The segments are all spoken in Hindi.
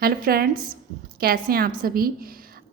हेलो फ्रेंड्स, कैसे हैं आप सभी।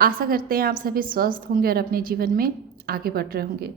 आशा करते हैं आप सभी स्वस्थ होंगे और अपने जीवन में आगे बढ़ रहे होंगे।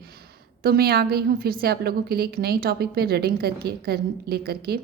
तो मैं आ गई हूँ फिर से आप लोगों के लिए एक नई टॉपिक पे रीडिंग लेकर के,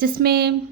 जिसमें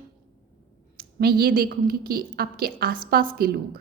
मैं ये देखूँगी कि आपके आसपास के लोग,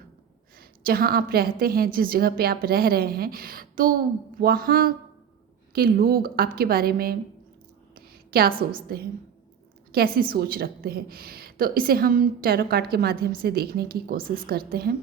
जहाँ आप रहते हैं, जिस जगह पे आप रह रहे हैं, तो वहाँ के लोग आपके बारे में क्या सोचते हैं, कैसी सोच रखते हैं। तो इसे हम टैरो कार्ड के माध्यम से देखने की कोशिश करते हैं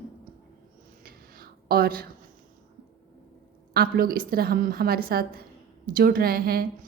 और आप लोग इस तरह हम हमारे साथ जुड़ रहे हैं।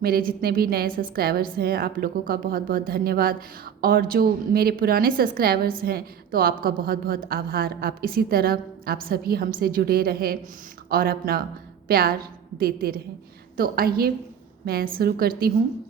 मेरे जितने भी नए सब्सक्राइबर्स हैं, आप लोगों का बहुत बहुत धन्यवाद। और जो मेरे पुराने सब्सक्राइबर्स हैं, तो आपका बहुत बहुत आभार। आप इसी तरह आप सभी हमसे जुड़े रहें और अपना प्यार देते रहें। तो आइए मैं शुरू करती हूँ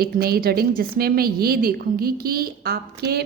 एक नई रीडिंग, जिसमें मैं ये देखूंगी कि आपके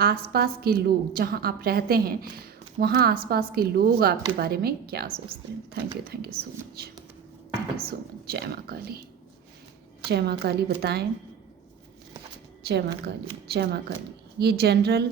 आसपास के लोग, जहाँ आप रहते हैं, वहाँ आसपास के लोग आपके बारे में क्या सोचते हैं। Thank you so much, thank you so much. जय माँ काली, जय माँ काली। बताएं। जय माँ काली, जय माँ काली। ये जनरल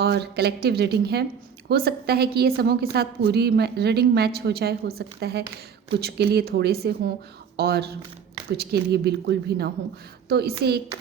और कलेक्टिव रीडिंग है। हो सकता है कि ये समूह के साथ पूरी रीडिंग मैच हो जाए, हो सकता है कुछ के लिए थोड़े से हों और कुछ के लिए बिल्कुल भी ना हो। तो इसे एक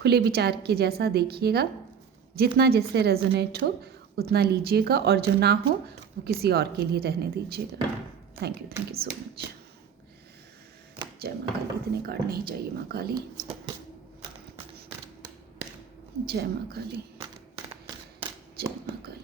खुले विचार के जैसा देखिएगा, जितना जिससे रेजोनेट हो उतना लीजिएगा और जो ना हो वो किसी और के लिए रहने दीजिएगा। Thank you so much. जय माँ काली। इतने कार्ड नहीं चाहिए माँ काली। जय माँ काली, जय माँ काली।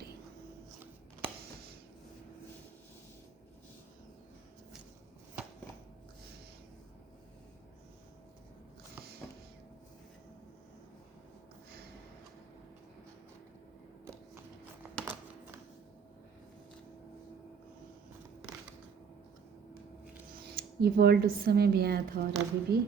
ये वर्ल्ड उस समय भी आया था और अभी भी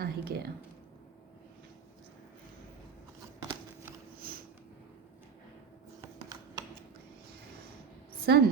आ ही गया। सन।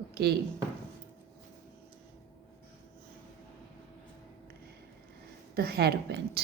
ओके। द हेरोपेंट।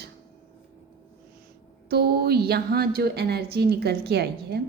तो यहाँ जो एनर्जी निकल के आई है,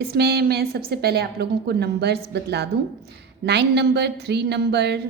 इसमें मैं सबसे पहले आप लोगों को नंबर्स बतला दूँ। 9 number, 3 number,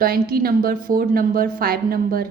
20 number, 4 number, 5 number,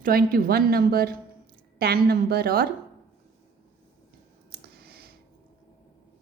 21 number, 10 number और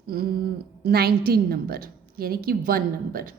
19 नंबर, यानी कि 1 नंबर।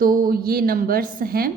तो ये नंबर्स हैं।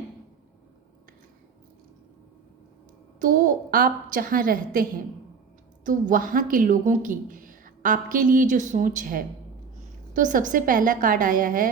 तो आप जहाँ रहते हैं, तो वहाँ के लोगों की आपके लिए जो सोच है, तो सबसे पहला कार्ड आया है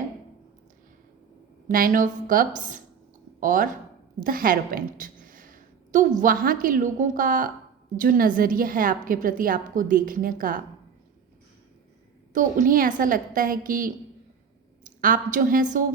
9 ऑफ कप्स और द हेरोपेंट। तो वहाँ के लोगों का जो नज़रिया है आपके प्रति, आपको देखने का, तो उन्हें ऐसा लगता है कि आप जो हैं सो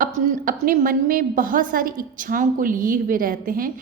अपने मन में बहुत सारी इच्छाओं को लिए हुए रहते हैं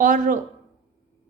और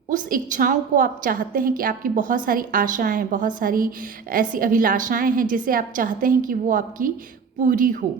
उस इच्छाओं को आप चाहते हैं कि आपकी बहुत सारी आशाएं, बहुत सारी ऐसी अभिलाषाएं हैं जिसे आप चाहते हैं कि वो आपकी पूरी हो।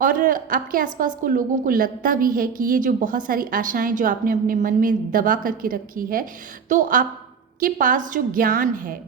और आपके आसपास को लोगों को लगता भी है कि ये जो बहुत सारी आशाएं जो आपने अपने मन में दबा करके रखी है, तो आपके पास जो ज्ञान है,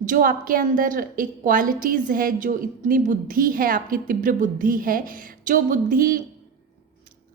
जो आपके अंदर एक क्वालिटीज़ है, जो इतनी बुद्धि है, आपकी तीव्र बुद्धि है, जो बुद्धि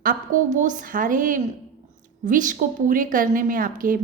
आपको वो सारे विश को पूरे करने में आपके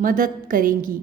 मदद करेंगी।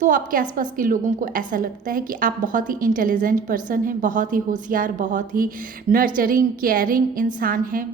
तो आपके आसपास के लोगों को ऐसा लगता है कि आप बहुत ही इंटेलिजेंट पर्सन हैं, बहुत ही होशियार, बहुत ही नर्चरिंग, केयरिंग इंसान हैं।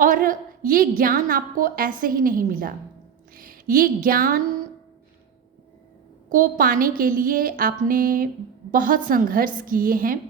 और ये ज्ञान आपको ऐसे ही नहीं मिला। ये ज्ञान को पाने के लिए आपने बहुत संघर्ष किए हैं।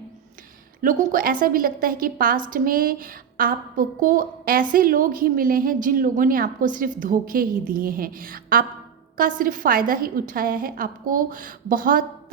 लोगों को ऐसा भी लगता है कि पास्ट में आपको ऐसे लोग ही मिले हैं जिन लोगों ने आपको सिर्फ धोखे ही दिए हैं, आपका सिर्फ फ़ायदा ही उठाया है, आपको बहुत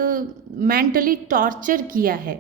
मेंटली टॉर्चर किया है।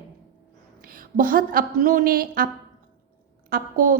बहुत अपनों ने आपको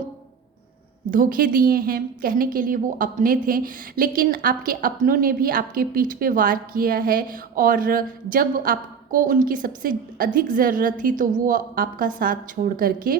धोखे दिए हैं। कहने के लिए वो अपने थे, लेकिन आपके अपनों ने भी आपके पीठ पे वार किया है। और जब आपको उनकी सबसे अधिक ज़रूरत थी, तो वो आपका साथ छोड़ करके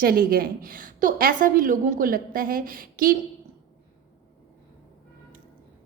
चले गए। तो ऐसा भी लोगों को लगता है कि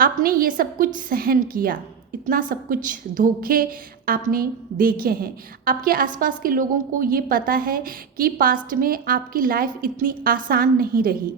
आपने ये सब कुछ सहन किया, इतना सब कुछ धोखे आपने देखे हैं। आपके आसपास के लोगों को ये पता है कि पास्ट में आपकी लाइफ इतनी आसान नहीं रही।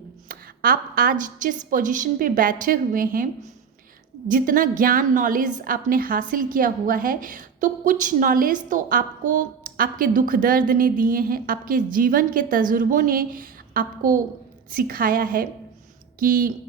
आप आज जिस पोजीशन पे बैठे हुए हैं, जितना ज्ञान नॉलेज आपने हासिल किया हुआ है, तो कुछ नॉलेज तो आपको आपके दुख दर्द ने दिए हैं, आपके जीवन के तजुर्बों ने आपको सिखाया है कि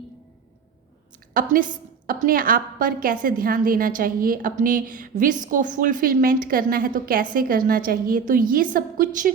अपने अपने आप पर कैसे ध्यान देना चाहिए, अपने विश को फुलफिलमेंट करना है तो कैसे करना चाहिए। तो ये सब कुछ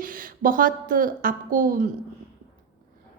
बहुत आपको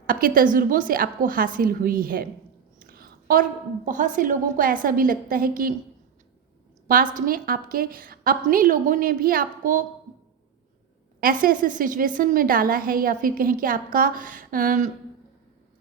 आपके तजुर्बों से आपको हासिल हुई है। और बहुत से लोगों को ऐसा भी लगता है कि पास्ट में आपके अपने लोगों ने भी आपको ऐसे ऐसे सिचुएशन में डाला है, या फिर कहें कि आपका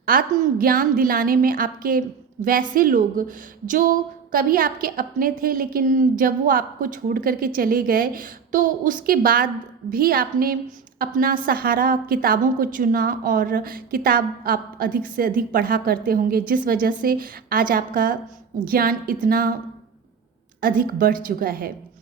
आत्मज्ञान दिलाने में आपके वैसे लोग जो कभी आपके अपने थे, लेकिन जब वो आपको छोड़ करके चले गए तो उसके बाद भी आपने अपना सहारा किताबों को चुना, और किताब आप अधिक से अधिक पढ़ा करते होंगे, जिस वजह से आज आपका ज्ञान इतना अधिक बढ़ चुका है।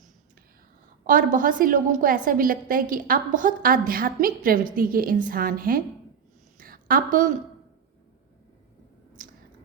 और बहुत से लोगों को ऐसा भी लगता है कि आप बहुत आध्यात्मिक प्रवृत्ति के इंसान हैं। आप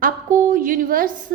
आपको यूनिवर्स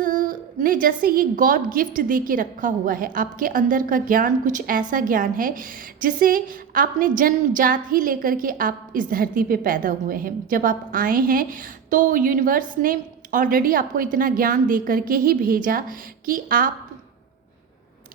ने जैसे ये गॉड गिफ्ट दे के रखा हुआ है। आपके अंदर का ज्ञान कुछ ऐसा ज्ञान है जिसे आपने जन्मजात ही लेकर के आप इस धरती पे पैदा हुए हैं। जब आप आए हैं तो यूनिवर्स ने ऑलरेडी आपको इतना ज्ञान दे करके ही भेजा कि आप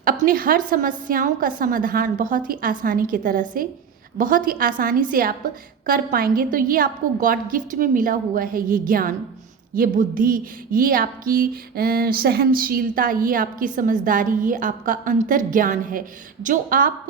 अपने हर समस्याओं का समाधान बहुत ही आसानी की तरह से, बहुत ही आसानी से आप कर पाएंगे। तो ये आपको गॉड गिफ्ट में मिला हुआ है, ये ज्ञान, ये बुद्धि, ये आपकी सहनशीलता, ये आपकी समझदारी, ये आपका अंतर ज्ञान है जो आप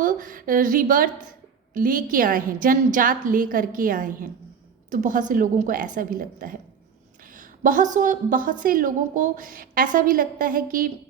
रिबर्थ लेके आए हैं, जन्मजात ले करके आए हैं। तो बहुत से लोगों को ऐसा भी लगता है। बहुत से लोगों को ऐसा भी लगता है कि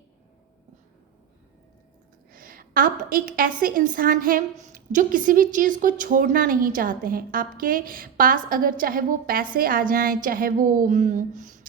आप एक ऐसे इंसान हैं जो किसी भी चीज़ को छोड़ना नहीं चाहते हैं। आपके पास अगर चाहे वो पैसे आ जाएं, चाहे वो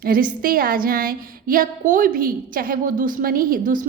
रिश्ते आ जाएं, या कोई भी, चाहे वो दुश्मन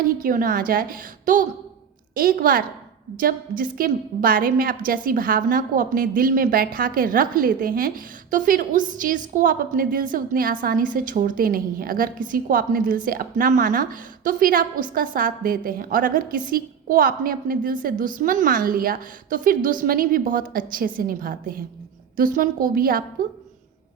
ही क्यों ना आ जाए, तो एक बार जब जिसके बारे में आप जैसी भावना को अपने दिल में बैठा के रख लेते हैं, तो फिर उस चीज़ को आप अपने दिल से उतनी आसानी से छोड़ते नहीं हैं। अगर किसी को आपने दिल से अपना माना तो फिर आप उसका साथ देते हैं, और अगर किसी को आपने अपने दिल से दुश्मन मान लिया तो फिर दुश्मनी भी बहुत अच्छे से निभाते हैं। दुश्मन को भी आप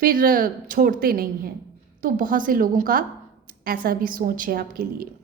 फिर छोड़ते नहीं हैं। तो बहुत से लोगों का ऐसा भी सोच है आपके लिए।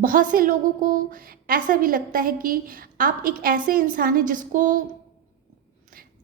बहुत से लोगों को ऐसा भी लगता है कि आप एक ऐसे इंसान हैं जिसको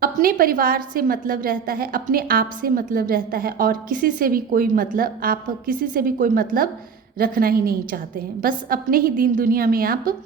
अपने परिवार से मतलब रहता है, अपने आप से मतलब रहता है, और किसी से भी कोई मतलब, आप किसी से भी कोई मतलब रखना ही नहीं चाहते हैं। बस अपने ही दिन दुनिया में आप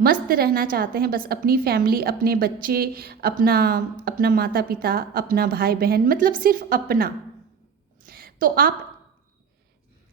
मस्त रहना चाहते हैं। बस अपनी फैमिली, अपने बच्चे, अपना माता पिता, अपना भाई बहन, मतलब सिर्फ अपना। तो आप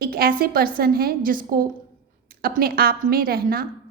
एक ऐसे पर्सन हैं जिसको अपने आप में रहना,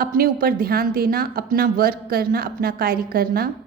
अपने ऊपर ध्यान देना, अपना वर्क करना, अपना कार्य करना।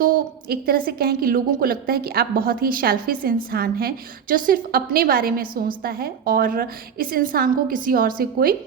तो एक तरह से कहें कि लोगों को लगता है कि आप बहुत ही सेल्फिश इंसान हैं जो सिर्फ अपने बारे में सोचता है, और इस इंसान को किसी और से कोई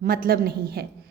मतलब नहीं है।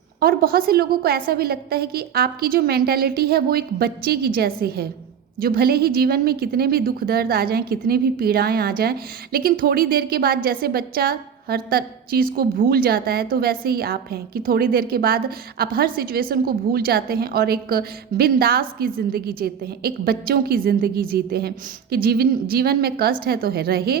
और बहुत से लोगों को ऐसा भी लगता है कि आपकी जो मेंटालिटी है वो एक बच्चे की जैसे है, जो भले ही जीवन में कितने भी दुख दर्द आ जाएं, कितने भी पीड़ाएं आ जाएं, लेकिन थोड़ी देर के बाद जैसे बच्चा हर तक चीज़ को भूल जाता है, तो वैसे ही आप हैं कि थोड़ी देर के बाद आप हर सिचुएशन को भूल जाते हैं और एक बिंदास की ज़िंदगी जीते हैं, एक बच्चों की ज़िंदगी जीते हैं कि जीवन में कष्ट है तो है रहे,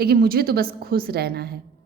लेकिन मुझे तो बस खुश रहना है।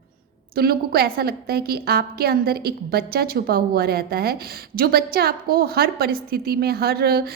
तो लोगों को ऐसा लगता है कि आपके अंदर एक बच्चा छुपा हुआ रहता है, जो बच्चा आपको हर परिस्थिति में, हर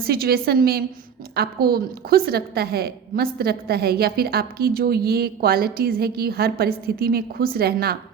सिचुएशन में आपको खुश रखता है, मस्त रखता है, या फिर आपकी जो ये क्वालिटीज़ है कि हर परिस्थिति में खुश रहना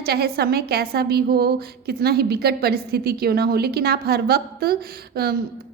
चाहे समय कैसा भी हो, कितना ही विकट परिस्थिति क्यों ना हो, लेकिन आप हर वक्त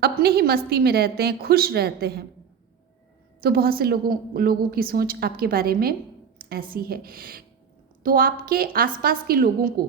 अपने ही मस्ती में रहते हैं, खुश रहते हैं। तो बहुत से लोगों की सोच आपके बारे में ऐसी है। तो आपके आसपास के लोगों को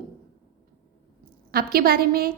आपके बारे में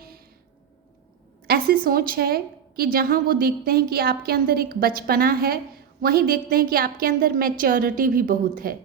ऐसी सोच है कि जहाँ वो देखते हैं कि आपके अंदर एक बचपना है, वहीं देखते हैं कि आपके अंदर मैच्योरिटी भी बहुत है,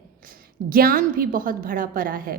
ज्ञान भी बहुत भरा पड़ा है।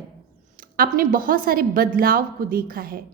आपने बहुत सारे बदलाव को देखा है,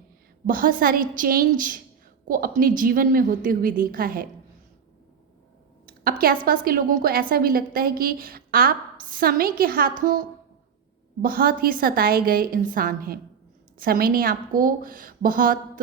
बहुत सारे चेंज को अपने जीवन में होते हुए देखा है। आपके आसपास के लोगों को ऐसा भी लगता है कि आप समय के हाथों बहुत ही सताए गए इंसान हैं। समय ने आपको बहुत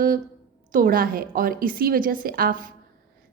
तोड़ा है और इसी वजह से आप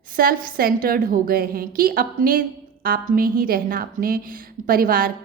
सेल्फ सेंटर्ड हो गए हैं कि अपने आप में ही रहना, अपने परिवार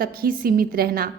तक ही सीमित रहना,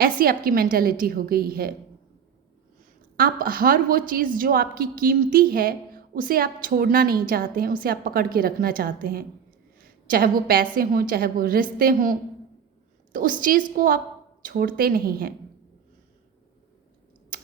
ऐसी आपकी मेंटालिटी हो गई है। आप हर वो चीज़ जो आपकी कीमती है उसे आप छोड़ना नहीं चाहते हैं, उसे आप पकड़ के रखना चाहते हैं, चाहे वो पैसे हों, चाहे वो रिश्ते हों, तो उस चीज़ को आप छोड़ते नहीं हैं।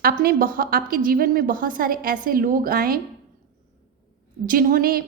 आपके जीवन में बहुत सारे ऐसे लोग आए जिन्होंने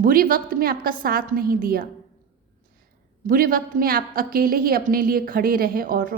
बुरे वक्त में आपका साथ नहीं दिया, बुरे वक्त में आप अकेले ही अपने लिए खड़े रहे और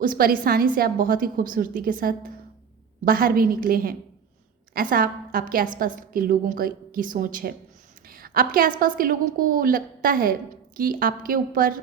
उस परेशानी से आप बहुत ही खूबसूरती के साथ बाहर भी निकले हैं। ऐसा आपके आसपास के लोगों की सोच है। आपके आसपास के लोगों को लगता है कि आपके ऊपर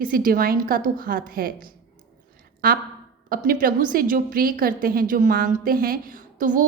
किसी डिवाइन का तो हाथ है। आप अपने प्रभु से जो प्रे करते हैं, जो मांगते हैं, तो वो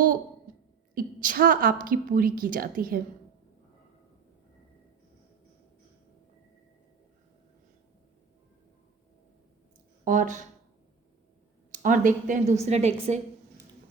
इच्छा आपकी पूरी की जाती है। और देखते हैं दूसरे डेक से।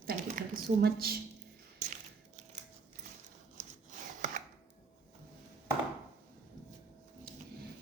Thank you so much.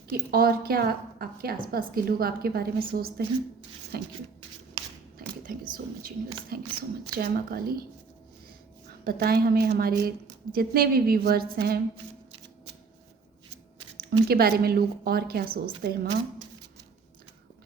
कि और क्या आपके आसपास के लोग आपके बारे में सोचते हैं। Thank you so much universe, thank you so much. जय माँ काली। बताएं हमें, हमारे जितने भी व्यूवर्स हैं उनके बारे में लोग और क्या सोचते हैं माँ,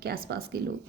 के आसपास के लोग।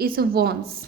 S of wands,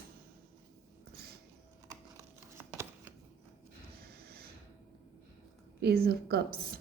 page of cups,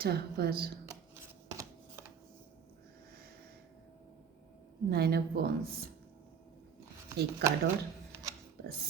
tower, nine of wands, एक कार्ड और बस,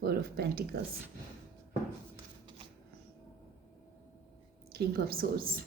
four of pentacles, king of swords.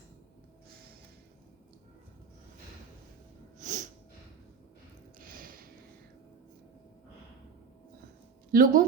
लोगों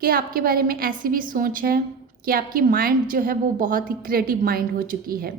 के आपके बारे में ऐसी भी सोच है कि आपकी माइंड जो है वो बहुत ही क्रिएटिव माइंड हो चुकी है,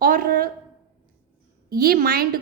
और ये माइंड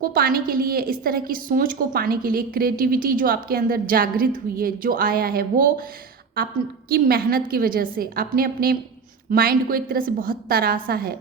को पाने के लिए, इस तरह की सोच को पाने के लिए, क्रिएटिविटी जो आपके अंदर जागृत हुई है, जो आया है, वो आपकी मेहनत की वजह से आपने अपने माइंड को एक तरह से बहुत तरासा है,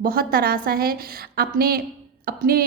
बहुत तरासा है। आपने अपने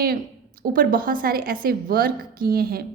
ऊपर बहुत सारे ऐसे वर्क किए हैं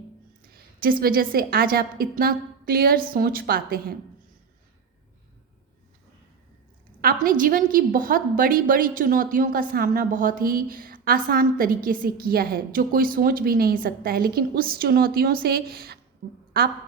जिस वजह से आज आप इतना क्लियर सोच पाते हैं। आपने जीवन की बहुत बड़ी बड़ी चुनौतियों का सामना बहुत ही आसान तरीके से किया है, जो कोई सोच भी नहीं सकता है, लेकिन उस चुनौतियों से आप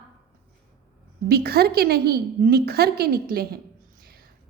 बिखर के नहीं, निखर के निकले हैं।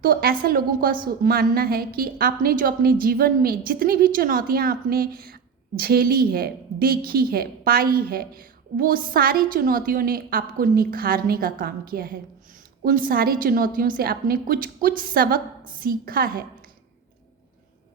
तो ऐसा लोगों का मानना है कि आपने जो अपने जीवन में जितनी भी चुनौतियां आपने झेली है, देखी है, पाई है, वो सारी चुनौतियों ने आपको निखारने का काम किया है। उन सारी चुनौतियों से आपने कुछ कुछ सबक सीखा है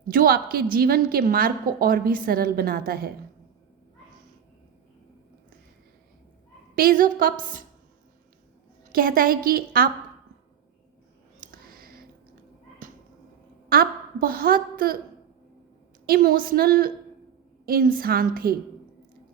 जो आपके जीवन के मार्ग को और भी सरल बनाता है। पेज ऑफ कप्स कहता है कि आप बहुत इमोशनल इंसान थे,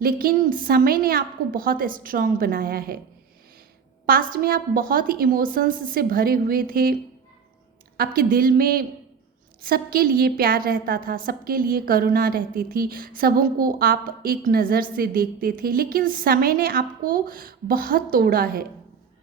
लेकिन समय ने आपको बहुत स्ट्रांग बनाया है। पास्ट में आप बहुत ही इमोशंस से भरे हुए थे। आपके दिल में सबके लिए प्यार रहता था, सबके लिए करुणा रहती थी, सबों को आप एक नज़र से देखते थे, लेकिन समय ने आपको बहुत तोड़ा है,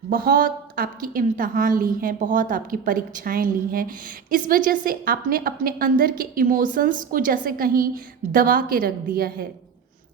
बहुत आपकी इम्तहान ली हैं, बहुत आपकी परीक्षाएं ली हैं। इस वजह से आपने अपने अंदर के इमोशंस को जैसे कहीं दबा के रख दिया है।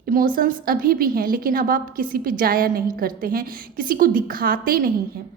इमोशंस अभी भी हैं, लेकिन अब आप किसी पे जाया नहीं करते हैं, किसी को दिखाते नहीं हैं।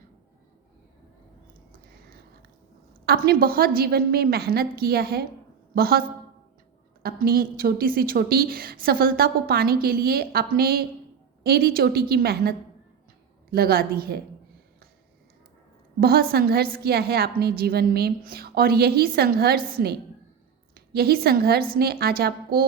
आपने बहुत जीवन में मेहनत किया है, बहुत अपनी छोटी से छोटी सफलता को पाने के लिए आपने एड़ी चोटी की मेहनत लगा दी है। बहुत संघर्ष किया है आपने जीवन में, और यही संघर्ष ने आज आपको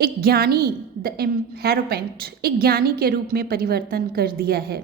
एक ज्ञानी, द एम्हेरोपेंट, एक ज्ञानी के रूप में परिवर्तन कर दिया है।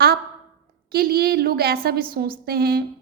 आपके लिए लोग ऐसा भी सोचते हैं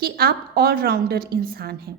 कि आप ऑलराउंडर इंसान हैं,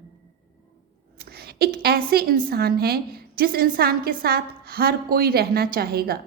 एक ऐसे इंसान हैं जिस इंसान के साथ हर कोई रहना चाहेगा,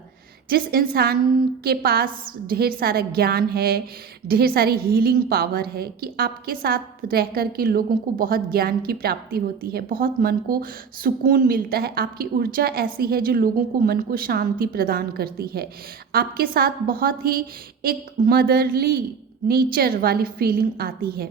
जिस इंसान के पास ढेर सारा ज्ञान है, ढेर सारी हीलिंग पावर है, कि आपके साथ रह कर के लोगों को बहुत ज्ञान की प्राप्ति होती है, बहुत मन को सुकून मिलता है। आपकी ऊर्जा ऐसी है जो लोगों को मन को शांति प्रदान करती है। आपके साथ बहुत ही एक मदरली नेचर वाली फीलिंग आती है।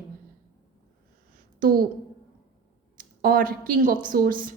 तो और किंग ऑफ सोर्स,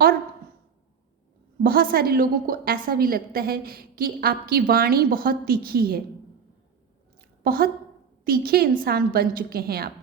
और बहुत सारे लोगों को ऐसा भी लगता है कि आपकी वाणी बहुत तीखी है, बहुत तीखे इंसान बन चुके हैं आप।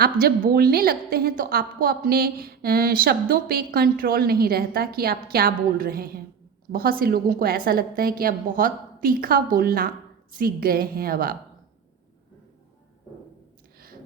आप जब बोलने लगते हैं तो आपको अपने शब्दों पे कंट्रोल नहीं रहता कि आप क्या बोल रहे हैं। बहुत से लोगों को ऐसा लगता है कि आप बहुत तीखा बोलना सीख गए हैं अब आप।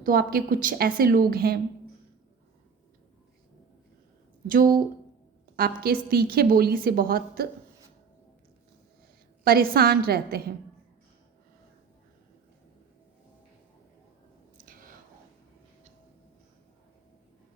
तो आपके कुछ ऐसे लोग हैं जो आपके इस तीखे बोली से बहुत परेशान रहते हैं।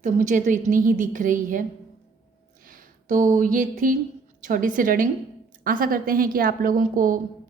तो मुझे तो इतनी ही दिख रही है। तो ये थी छोटी सी रीडिंग। आशा करते हैं कि आप लोगों को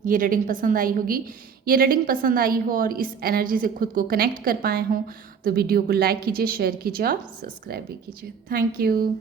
ये रीडिंग पसंद आई होगी। ये रीडिंग पसंद आई हो और इस एनर्जी से खुद को कनेक्ट कर पाए हों तो वीडियो को लाइक कीजिए, शेयर कीजिए और सब्सक्राइब भी कीजिए। Thank you.